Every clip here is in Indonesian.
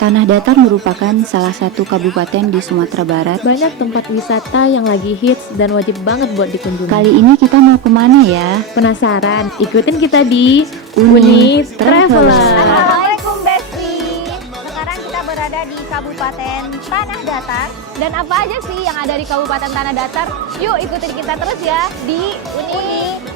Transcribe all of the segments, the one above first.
Tanah Datar merupakan salah satu kabupaten di Sumatera Barat. Banyak tempat wisata yang lagi hits dan wajib banget buat dikunjungi. Kali ini kita mau kemana ya? Penasaran? Ikutin kita di Uni Traveler. Assalamualaikum Besti. Sekarang kita berada di Kabupaten Tanah Datar. Dan apa aja sih yang ada di Kabupaten Tanah Datar? Yuk ikutin kita terus ya di Uni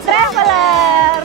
Traveler.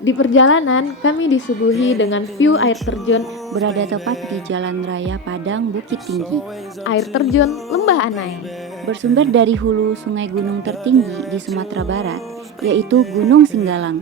Di perjalanan, kami disuguhi dengan view air terjun Berada tepat di Jalan Raya Padang Bukit Tinggi. air terjun Lembah Anai. Bersumber dari hulu sungai gunung tertinggi di Sumatera Barat, yaitu Gunung Singgalang.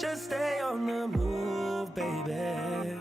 Just stay on the move, baby.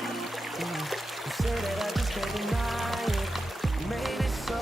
You say that I just can't deny it. You made it so.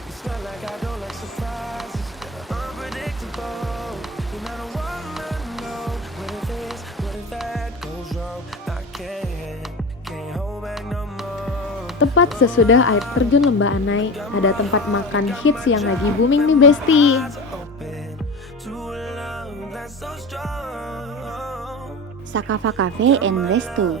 It's not like I don't like surprises. Unpredictable. And I don't wanna know what if this, what if that goes wrong. I can't hold back no more. Tepat sesudah air terjun Lembah Anai, ada tempat makan hits yang lagi booming nih Besti. Open to a love that's so strong. Sakava Cafe and Resto.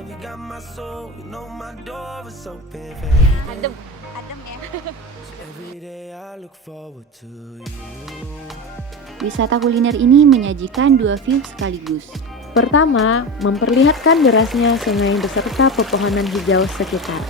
You got my soul, you know my door is open. Adem. Adem ya. Every day I look forward to you. Wisata kuliner ini menyajikan dua view sekaligus. Pertama, memperlihatkan derasnya sungai beserta pepohonan hijau sekitar.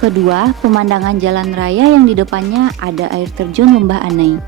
Kedua, pemandangan jalan raya yang di depannya ada air terjun Lembah Anai.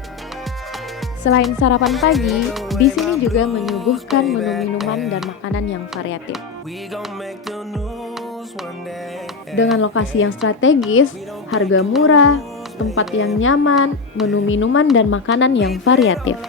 Selain sarapan pagi, di sini juga menyuguhkan menu minuman dan makanan yang variatif. We gon' make the news one day. Dengan lokasi yang strategis, harga murah, tempat yang nyaman, menu minuman dan makanan yang variatif.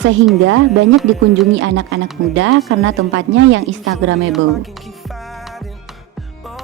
Sehingga banyak dikunjungi anak-anak muda karena tempatnya yang instagramable. Can keep fighting.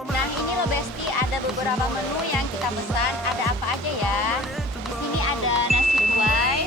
Nah ini loh Besti, ada beberapa menu yang kita pesan. Ada apa aja ya? Di sini ada nasi buai,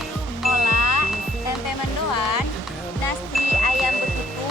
kolak, tempe mendoan, nasi ayam betutu,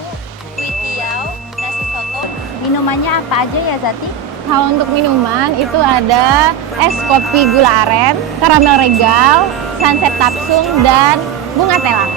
kuitiau, nasi soto. Minumannya apa aja ya Zati? Kalau untuk minuman itu ada es kopi gula aren, karamel regal, sunset tapsung, dan bunga telang.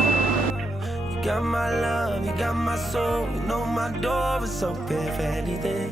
You got my love, you got my soul. You know my door is open for anything.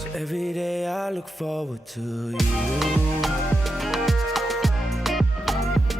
So every day I look forward to you.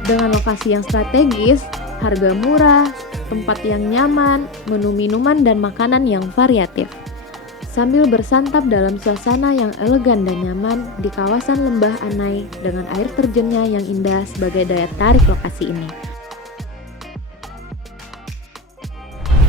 Dengan lokasi yang strategis, harga murah, tempat yang nyaman, menu minuman dan makanan yang variatif. Sambil bersantap dalam suasana yang elegan dan nyaman di kawasan Lembah Anai dengan air terjunnya yang indah sebagai daya tarik lokasi ini.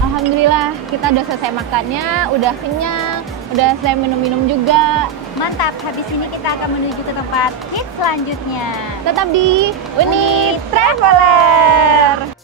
Alhamdulillah kita udah selesai makannya, udah kenyang, udah selesai minum-minum juga. Mantap, habis ini kita akan menuju ke tempat hits selanjutnya. Tetap di Uni Traveler.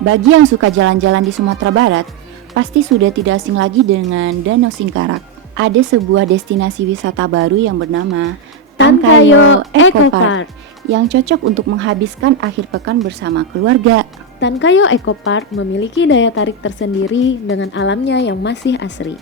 Bagi yang suka jalan-jalan di Sumatera Barat, pasti sudah tidak asing lagi dengan Danau Singkarak. Ada sebuah destinasi wisata baru yang bernama Tankayo Eco Park yang cocok untuk menghabiskan akhir pekan bersama keluarga. Tankayo Eco Park memiliki daya tarik tersendiri dengan alamnya yang masih asri.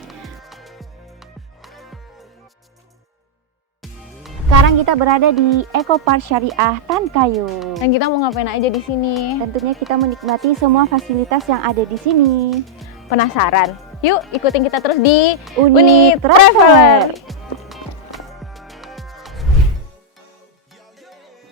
Sekarang kita berada di Eco Park Syariah Tankayo. Dan kita mau ngapain aja di sini? Tentunya kita menikmati semua fasilitas yang ada di sini. Penasaran? Yuk ikutin kita terus di Uni Traveler.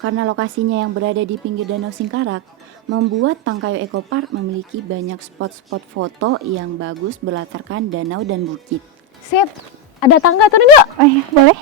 Karena lokasinya yang berada di pinggir Danau Singkarak, membuat Tankayo Eco Park memiliki banyak spot-spot foto yang bagus berlatarkan danau dan bukit. Sip, ada tangga turun yuk. Boleh?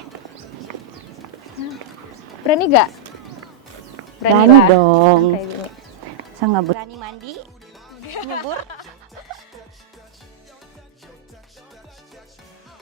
Berani gak? Berani lah. dong. Kayak gini. Sangat Berani mandi, nyebur.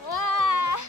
Wah.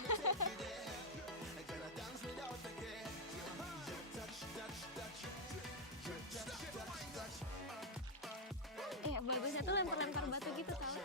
Bagusnya tuh lempar-lempar batu gitu tau.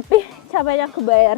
tapi capeknya kebayar.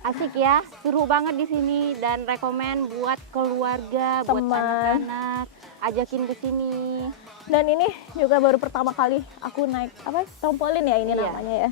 Asik ya, seru banget di sini dan rekomen buat keluarga, buat Teman. anak-anak, ajakin ke sini. Dan ini juga baru pertama kali aku naik trampolin ya ini Iya. namanya ya.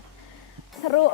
Seru.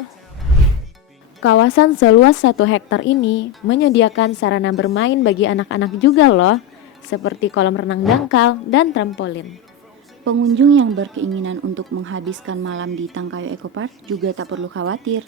Kawasan seluas 1 hektar ini menyediakan sarana bermain bagi anak-anak juga loh, seperti kolam renang dangkal dan trampolin. Pengunjung yang berkeinginan untuk menghabiskan malam di Tangkayo Eco Park juga tak perlu khawatir.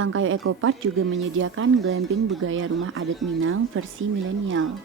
Tangkayo Eco Park juga menyediakan glamping bergaya rumah adat Minang versi milenial.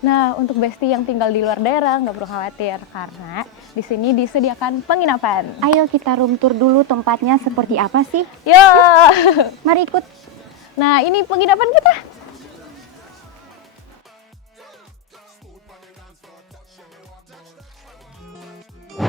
Nah, untuk Besti yang tinggal di luar daerah nggak perlu khawatir karena di sini disediakan penginapan. Ayo kita room tour dulu tempatnya seperti apa sih? Yo. Mari ikut. Nah, ini penginapan kita.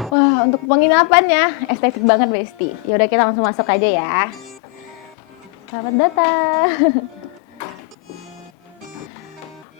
Wah, untuk penginapannya estetik banget Besti. Ya udah kita langsung masuk aja ya. Selamat datang.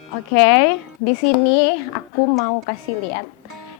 Oke, di sini aku mau kasih lihat.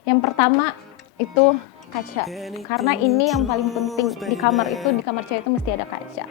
Yang pertama itu kaca. Karena ini yang paling penting di kamar itu, di kamar cewek itu mesti ada kaca.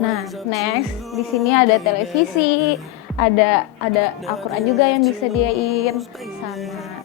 Nah, next di sini ada televisi, ada Al-Quran juga yang disediain, sama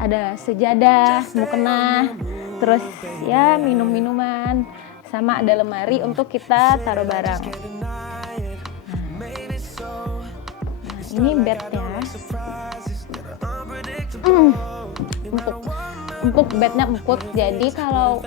ada sejadah, mukena, terus ya minum-minuman, sama ada lemari untuk kita taruh barang. Nah, ini bednya. Empuk, bednya empuk. Jadi kalau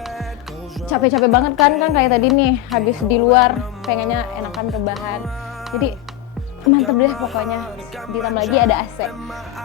capek-capek banget kan kayak tadi nih, habis di luar pengennya enakan rebahan. Jadi mantep deh pokoknya. Ditambah lagi ada AC.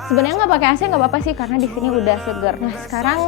Sebenarnya nggak pakai AC nggak apa-apa sih karena di sini udah seger. Nah sekarang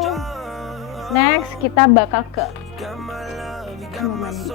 next kita bakal ke kamar mandi.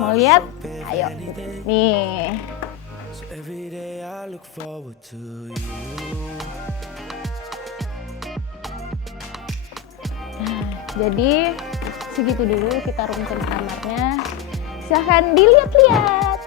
Mau lihat? Ayo. Nih. Every day I look forward to you. Jadi segitu dulu kita room tour kamarnya. Silahkan dilihat-lihat.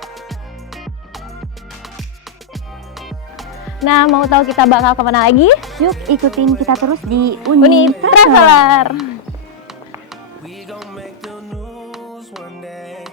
Nah, mau tahu kita bakal kemana lagi? Yuk ikutin kita terus di Uni Traveler. We gon' make the news one day.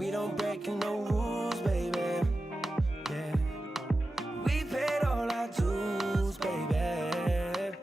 We don't break no rules, baby. Yeah. We paid all our dues, baby.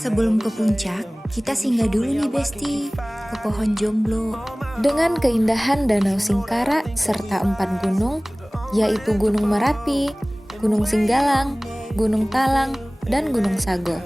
Sebelum ke puncak, kita singgah dulu nih Besti, ke Pohon Jomblo. Dengan keindahan Danau Singkarak serta 4 gunung, yaitu Gunung Merapi, Gunung Singgalang, Gunung Talang, dan Gunung Sago.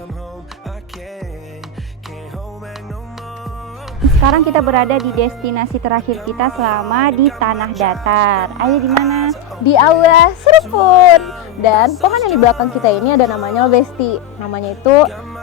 Sekarang kita berada di destinasi terakhir kita selama di tanah datar. Ayo di mana? Di Aula Serpun. Dan pohon yang di belakang kita ini ada namanya loh Besti. Namanya itu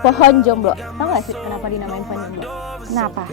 Pohon Jomblo. Tahu nggak sih kenapa dinamain Pohon Jomblo? Kenapa?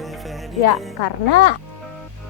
Ya, karena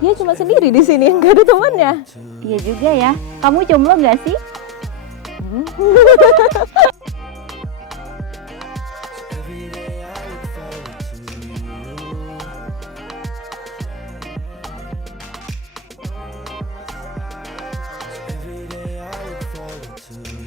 dia cuma sendiri di sini, nggak ada temannya. Iya juga ya. Kamu jomblo nggak sih? Every day I look forward to you. Every day I look forward to you.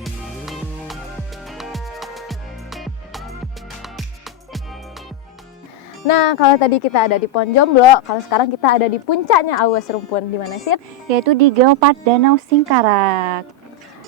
Nah, kalau tadi kita ada di Pohon Jomblo, kalau sekarang kita ada di puncaknya Aula Serpun. Di mana sih? Yaitu di Geopark Danau Singkarak.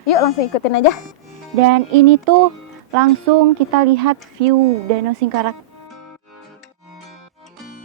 Yuk langsung ikutin aja. Dan ini tuh langsung kita lihat view Danau Singkarak.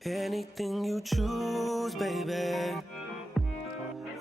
Anything you choose, baby.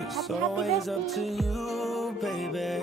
It's always up to you, baby.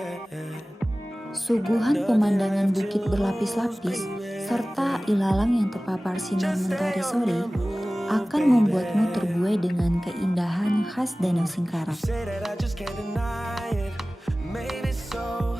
Suguhan pemandangan bukit berlapis-lapis serta ilalang yang terpapar sinar mentari sore akan membuatmu terbuai dengan keindahan khas Danau Singkarak. Say that I just can't deny it. Maybe so.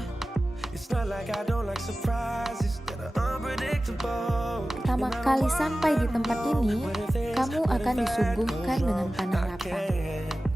It's not like I don't like surprises that are unpredictable. Pertama kali sampai di tempat ini, kamu akan disuguhkan dengan tanah lapang.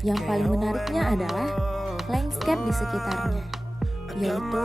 Yang paling menariknya adalah landscape di sekitarnya, yaitu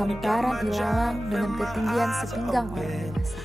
hamparan ilalang dengan ketinggian sepinggang orang dewasa.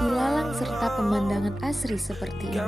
Ilalang serta pemandangan asri seperti ini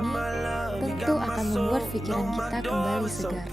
tentu akan membuat pikiran kita kembali segar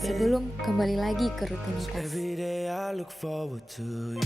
sebelum kembali lagi ke rutinitas. Every day I look forward to you.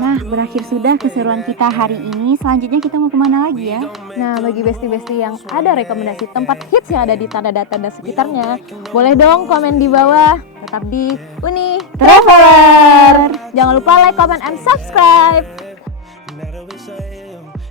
Nah, berakhir sudah keseruan kita hari ini. Selanjutnya kita mau kemana lagi ya? Nah, bagi besti-besti yang ada rekomendasi tempat hits yang ada di tanda-tanda sekitarnya, boleh dong komen di bawah. Tetap di Uni Traveler. Jangan lupa like, comment, and subscribe.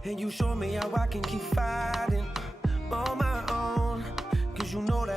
And you show me how I can keep fighting on my own. 'Cause you know that